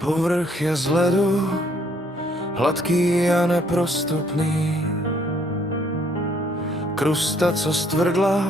Povrch je z ledu, hladký a neprostupný. Krusta, co stvrdla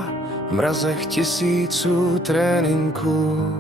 v mrazech tisíců tréninků.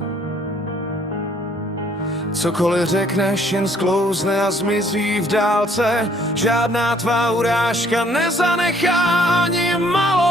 Cokoliv řekneš, jen sklouzne a zmizí v dálce. Žádná tvá urážka nezanechá ani malou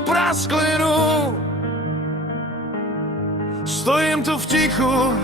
prasklinu. Stojím tu v tichu,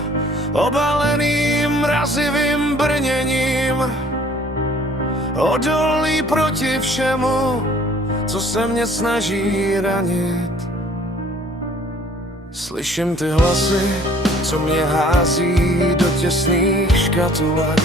obaleným mrazivým brněním, odolný proti všemu, co se mě snaží ranit. Slyším ty hlasy, co mě hází do těsných škatulek.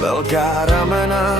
Velká ramena,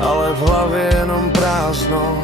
ale v hlavě jenom prázdno.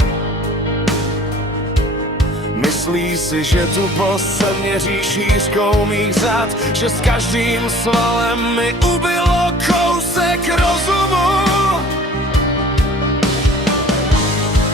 Myslí si, že tu post se měří šířkou mých zad, že s každým svalem mi ubylo kousek rozumu.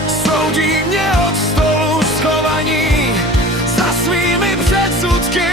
Soudí mě od stolu schovaní za svými předsudky,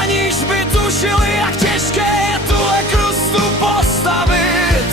aniž by tušili, jak těžké je tuhle krustu postavit.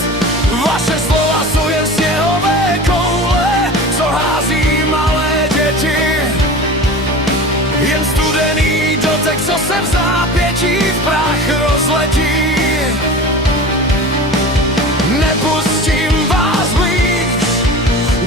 Vaše slova jsou jen sněhové koule, co hází malé děti. Jen studený dotek, co se v zápětí v prach rozletí. Nepustím vás blíž,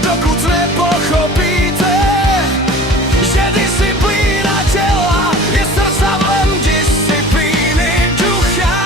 dokud nepochopíte, že disciplína těla je srdcavlem disciplíny ducha.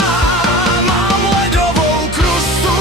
Mám ledovou krustu,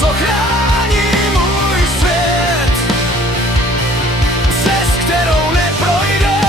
co chrání můj svět, přes kterou neprojde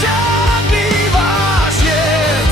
žádný váš jed.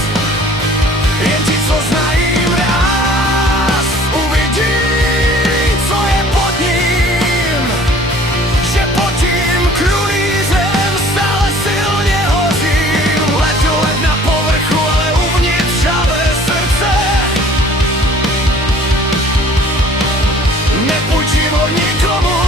Jen ti, co znají mráz, uvidí, co je pod ním, že pod tím krunýřem stále silně hořím. Letu led na povrchu, ale uvnitř žhavé srdce. Nepůjčím ho nikomu,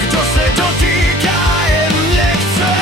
kdo se dotýká jen mě chce.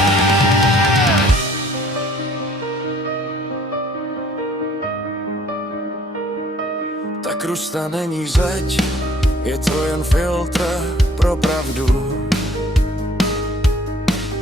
Ta krusta není zeď, je to jen filtr pro pravdu.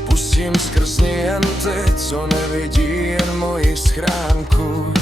Pustím skrz ní jen ty, co nevidí jen moji schránku.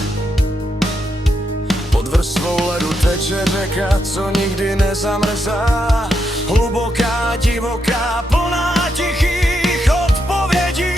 Pod vrstvou ledu teče řeka, co nikdy nezamrzá. Hluboká, divoká, plná tichých odpovědí.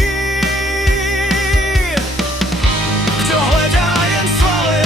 Kdo hledá jen svaly,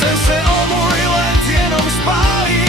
ten se o můj led jenom spálí.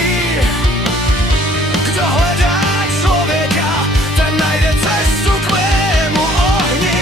Kdo hledá člověka, ten najde cestu k mému ohni.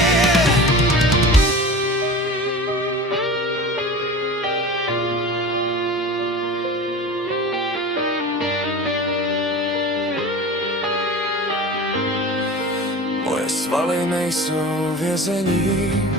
Moje svaly nejsou vězení,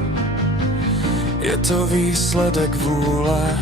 je to výsledek vůle.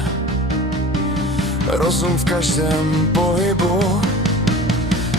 Rozum v každém pohybu,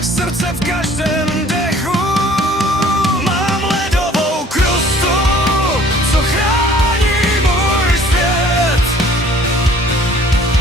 srdce v každém dechu. Mám ledovou krustu, co chrání můj svět,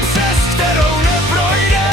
přes kterou neprojde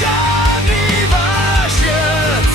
žádný váš jed.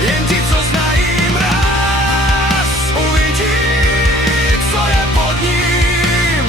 Jen ti, co znají mráz, uvidí, co je pod ním,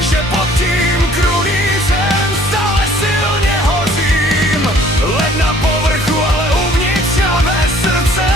že pod tím krunýřem stále silně hořím. Led na povrchu, ale uvnitř žhavé srdce.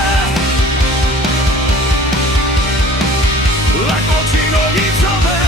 Led pod tím novnicové,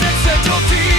řek se dotýká